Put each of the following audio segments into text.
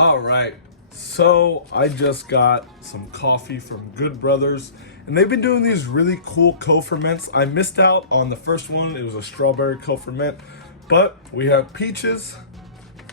All right, so I just got some coffee from Good Brothers, and they've been doing these really cool co-ferments. I missed out on the first one. It was a strawberry co-ferment, but we have peaches,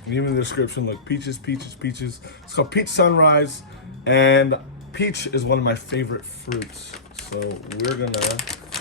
and even the description, look, peaches, peaches, peaches. It's called Peach Sunrise, and peach is one of my favorite fruits. So we're gonna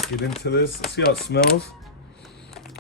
get into this. Let's see how it smells.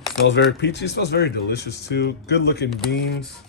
It smells very peachy. It smells very delicious too. Good looking beans.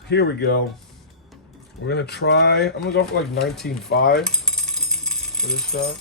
So here we go. We're gonna try, I'm gonna go for like 19.5 for this shot.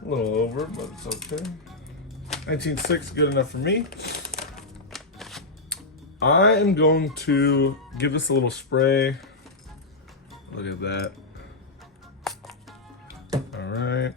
A little over, but it's okay. 19.6, good enough for me. I am going to give this a little spray. Look at that. All right.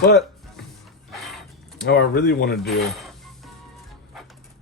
But what I really want to do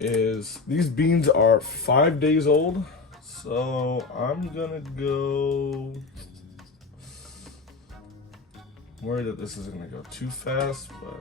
is, these beans are 5 days old, so I'm gonna go. I'm worried that this isn't gonna go too fast, but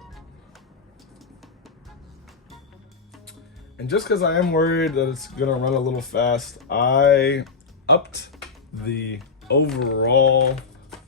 and just because I am worried that it's gonna run a little fast, I upped the overall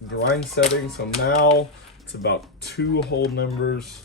grind setting, so now it's about 2 whole numbers.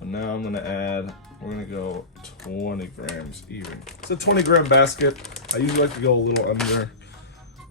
And now I'm gonna add, we're gonna go 20 grams even. It's a 20 gram basket. I usually like to go a little under.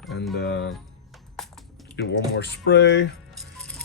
And get one more spray,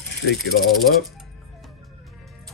shake it all up.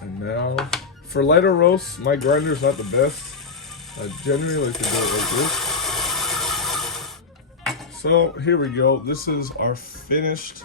And now, for lighter roasts, my grinder's not the best. I generally like to do it like this. So here we go. This is our finished.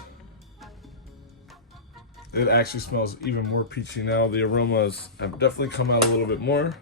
It actually smells even more peachy now. The aromas have definitely come out a little bit more.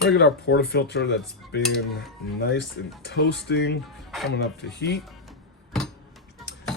We're gonna get our portafilter that's been nice and toasting, coming up to heat.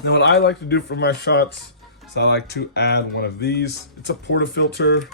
Now what I like to do for my shots is I like to add one of these. It's a portafilter.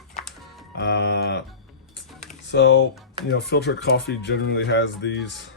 So, you know, filtered coffee generally has these.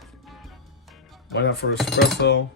Why not for espresso?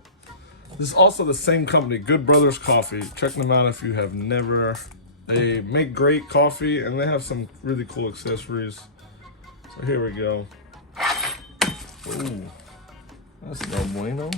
This is also the same company, Good Brothers Coffee. Check them out if you have never. They make great coffee and they have some really cool accessories. So here we go. Ooh, that's no bueno.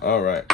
All right.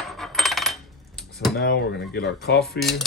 So now we're gonna get our coffee.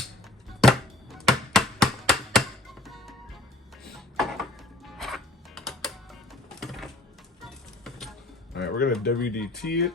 All right, we're gonna WDT it.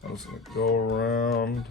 So I'm just gonna go around.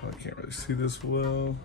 I can't really see this well.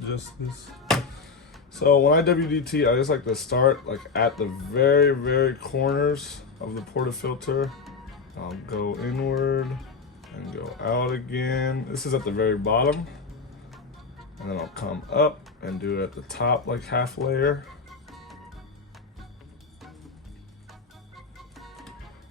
Adjust this. So when I WDT, I just like to start like at the very, very corners of the portafilter. I'll go inward and go out again. This is at the very bottom. And then I'll come up and do it at the top, like half layer.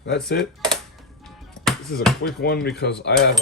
That's it. This is a quick one because I have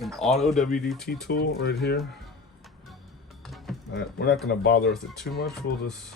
an auto WDT tool right here. We're not gonna bother with it too much. We'll just,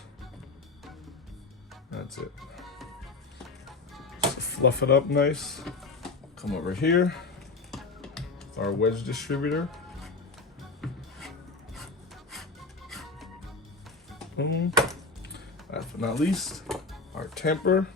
that's it. Just fluff it up nice. Come over here with our wedge distributor. Last but not least, our temper.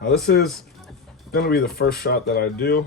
Now this is gonna be the first shot that I do,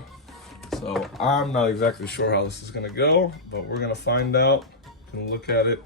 so I'm not exactly sure how this is gonna go, but we're gonna find out and look at it.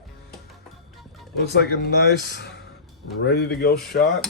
Looks like a nice, ready to go shot.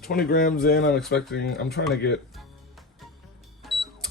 20 grams in, I'm trying to get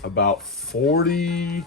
about 40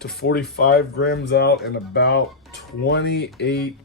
to 45 grams out in about 28,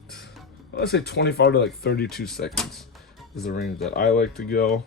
let's say 25 to like 32 seconds is the range that I like to go.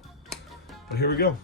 But here we go.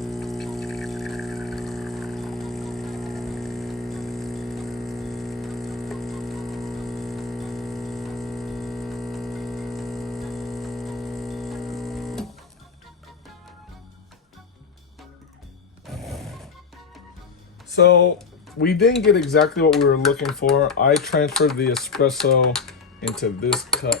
So we didn't get exactly what we were looking for. I transferred the espresso into this cup.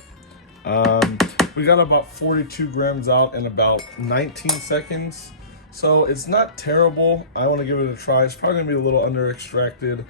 We got about 42 grams out in about 19 seconds. So it's not terrible. I want to give it a try. It's probably gonna be a little under extracted.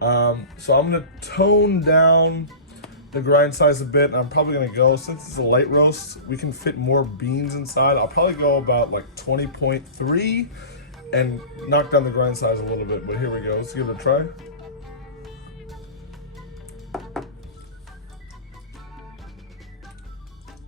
So I'm gonna tone down the grind size a bit. And I'm probably gonna go, since it's a light roast, we can fit more beans inside. I'll probably go about like 20.3 and knock down the grind size a little bit. But here we go. Let's give it a try.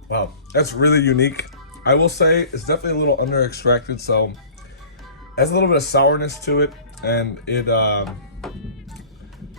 Wow, that's really unique. I will say it's definitely a little under extracted, so it has a little bit of sourness to it, and it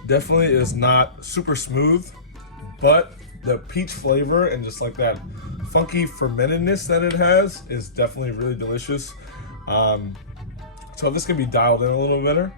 definitely is not super smooth, but the peach flavor and just like that funky fermentedness that it has is definitely really delicious. So this can be dialed in a little better.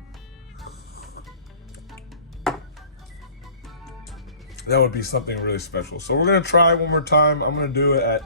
That would be something really special. So we're gonna try one more time. I'm gonna do it at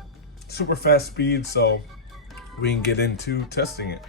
super fast speed so we can get into testing it.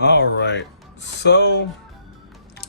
All right, so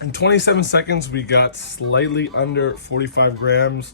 in 27 seconds, we got slightly under 45 grams.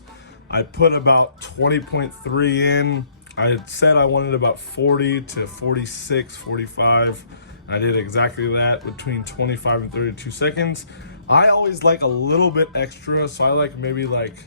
I put about 20.3 in. I had said I wanted about 40 to 46, 45. I did exactly that between 25 and 32 seconds. I always like a little bit extra, so I like maybe like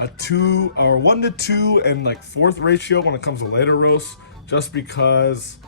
a 2 or 1 to 2 and like 4th ratio when it comes to later roasts, just because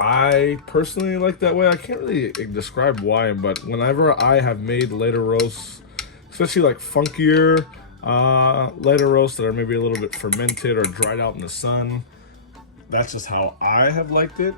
I personally like that way. I can't really describe why, but whenever I have made later roasts, especially like funkier later roasts that are maybe a little bit fermented or dried out in the sun, that's just how I have liked it.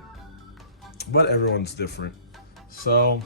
But everyone's different. So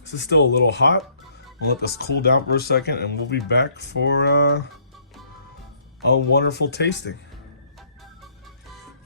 this is still a little hot. I'll let this cool down for a second and we'll be back for a wonderful tasting.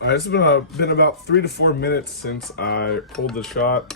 All right, it's been about 3 to 4 minutes since I pulled the shot.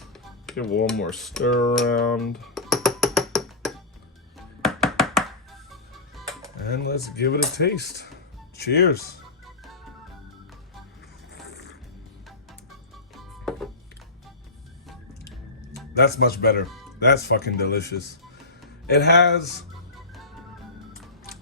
Give one more stir around. And let's give it a taste. Cheers. That's much better. That's fucking delicious. It has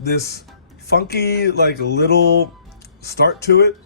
this funky, like, little start to it.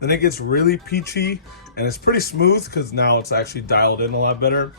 Then it gets really peachy, and it's pretty smooth because now it's actually dialed in a lot better.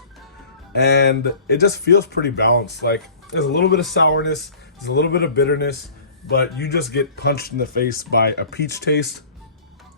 And it just feels pretty balanced. Like, there's a little bit of sourness, there's a little bit of bitterness, but you just get punched in the face by a peach taste.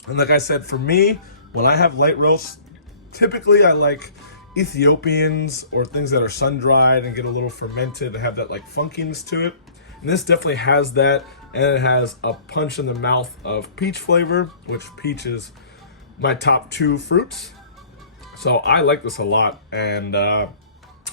And like I said, for me, when I have light roasts, typically I like Ethiopians or things that are sun-dried and get a little fermented and have that like funkiness to it. And this definitely has that, and it has a punch in the mouth of peach flavor, which peach is my top 2 fruits. So I like this a lot, and I'm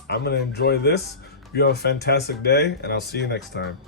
gonna enjoy this. You have a fantastic day, and I'll see you next time.